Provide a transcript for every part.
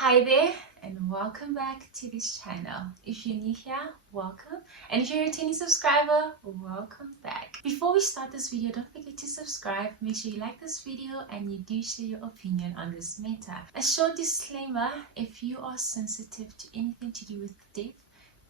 Hi there and welcome back to this channel. If you're new here, welcome, and if you're a returning subscriber, welcome back. Before we start this video, don't forget to subscribe. Make sure you like this video and you do share your opinion on this matter. A short disclaimer: if you are sensitive to anything to do with death,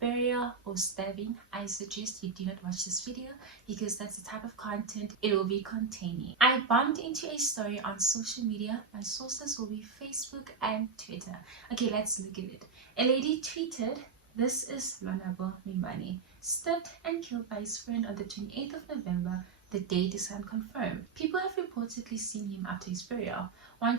burial or stabbing, I suggest you do not watch this video because that's the type of content it will be containing. I bumped into a story on social media. My sources will be Facebook and Twitter. Okay, let's look at it. A lady tweeted, "This is Lonwabo Mamane, stabbed and killed by his friend on the 28th of November. The date is unconfirmed. People have reportedly seen him after his burial. One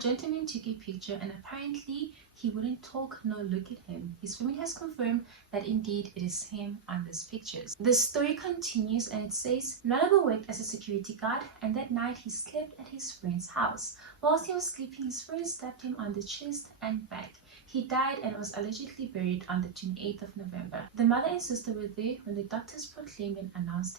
gentleman took a picture and apparently he wouldn't talk nor look at him. His family has confirmed that indeed it is him on these pictures." The story continues and it says, Lonwabo worked as a security guard and that night he slept at his friend's house. Whilst he was sleeping, his friend stabbed him on the chest and back. He died and was allegedly buried on the 28th of November. The mother and sister were there when the doctors proclaimed and announced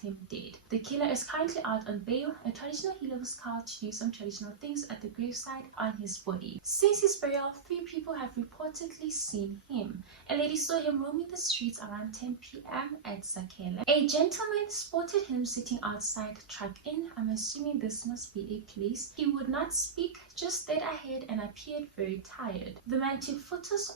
him dead. The killer is currently out on bail. A traditional healer was called to do some traditional things at the gravesite on his body. Since his burial, 3 people have reportedly seen him. A lady saw him roaming the streets around 10 p.m. at Zakele. A gentleman spotted him sitting outside Truck Inn. I'm assuming this must be a place. He would not speak, just stared ahead and appeared very tired. The man took photos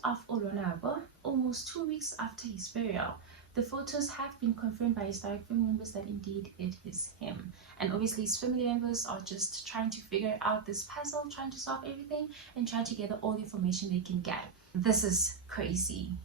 of Lonwabo almost 2 weeks after his burial. The photos have been confirmed by his direct family members that indeed it is him. And obviously his family members are just trying to figure out this puzzle, trying to solve everything and trying to gather all the information they can get. This is crazy.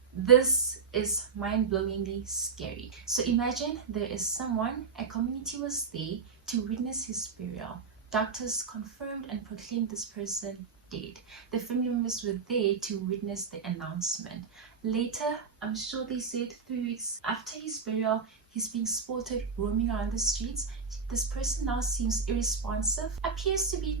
This is mind-blowingly scary. So imagine there is someone, a community was there to witness his burial. Doctors confirmed and proclaimed this person dead. The family members were there to witness the announcement. Later, I'm sure they said 3 weeks after his burial, he's being spotted roaming around the streets. This person now seems irresponsive, appears to be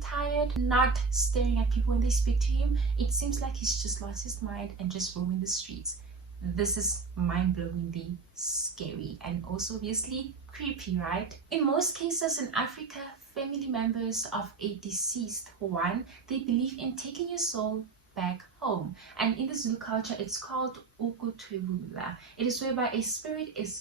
tired, not staring at people when they speak to him. It seems like he's just lost his mind and just roaming the streets. This is mind-blowingly scary and also obviously creepy, right? In most cases in Africa, family members of a deceased one, they believe in taking your soul back home, and in the Zulu culture it's called ukuthwebula. It is whereby a spirit is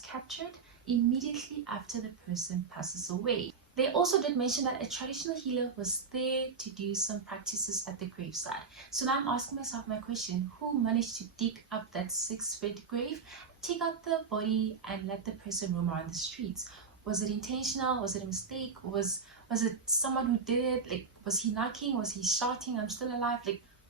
captured immediately after the person passes away. They also did mention that a traditional healer was there to do some practices at the graveside. So now I'm asking myself my question: who managed to dig up that 6-foot grave, take out the body and let the person roam around the streets? Was it intentional? Was it a mistake? Was it someone who did it? Like, was he knocking? Was he shouting, "I'm still alive"? Like,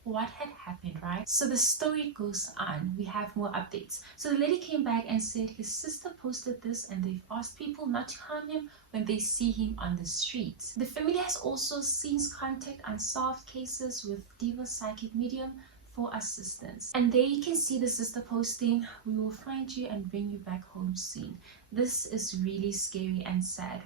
what had happened, right? So the story goes on. We have more updates. So the lady came back and said his sister posted this and they've asked people not to harm him when they see him on the streets. The family has also since contacted unsolved cases with Diva Psychic Medium for assistance. And there you can see the sister posting, "We will find you and bring you back home soon." This is really scary and sad,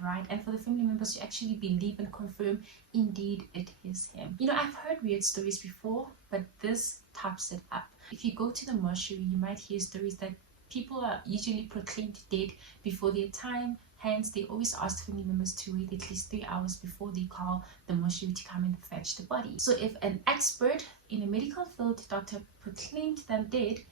right? And for the family members to actually believe and confirm indeed it is him. You know, I've heard weird stories before, but this tops it up. If you go to the mortuary, you might hear stories that people are usually proclaimed dead before their time. Hence, they always ask family members to wait at least 3 hours before they call the mortuary to come and fetch the body. So if an expert in a medical field doctor proclaimed them dead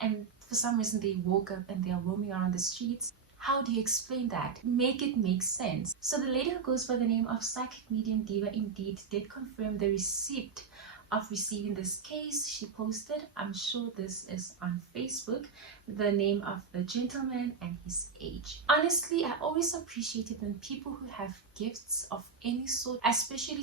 and for some reason they woke up and they are roaming around the streets, how do you explain that? Make it make sense. So the lady who goes by the name of Psychic Medium Diva indeed did confirm the receipt of receiving this case. She posted, I'm sure this is on Facebook, the name of the gentleman and his age. Honestly, I always appreciated when people who have gifts of any sort, especially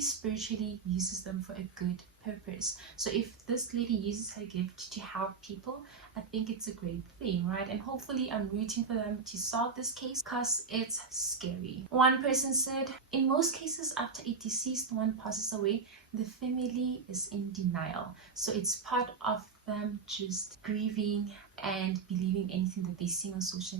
spiritually, uses them for a good purpose. So if this lady uses her gift to help people, I think it's a great thing, right? And hopefully I'm rooting for them to solve this case because it's scary. One person said, in most cases after a deceased one passes away, the family is in denial. So it's part of them just grieving and believing anything that they see on social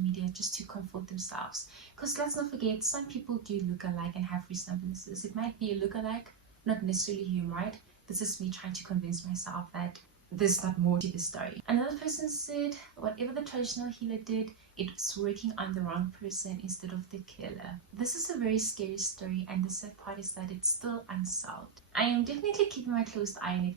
media just to comfort themselves. Because let's not forget, some people do look alike and have resemblances. It might be a look-alike, not necessarily him, right? This is me trying to convince myself that there's not more to the story. Another person said whatever the traditional healer did, it was working on the wrong person instead of the killer. This is a very scary story, and the sad part is that it's still unsolved. I am definitely keeping my close eye on it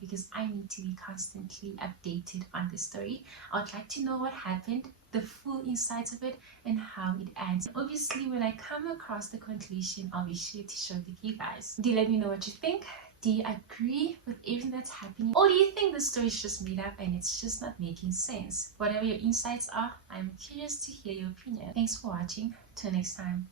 because I need to be constantly updated on the story. I would like to know what happened, the full insights of it, and how it ends. Obviously, when I come across the conclusion, I'll be sure to share it with you guys. Do let me know what you think. Do you agree with everything that's happening? Or do you think the story is just made up and it's just not making sense? Whatever your insights are, I'm curious to hear your opinion. Thanks for watching. Till next time.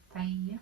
Bye.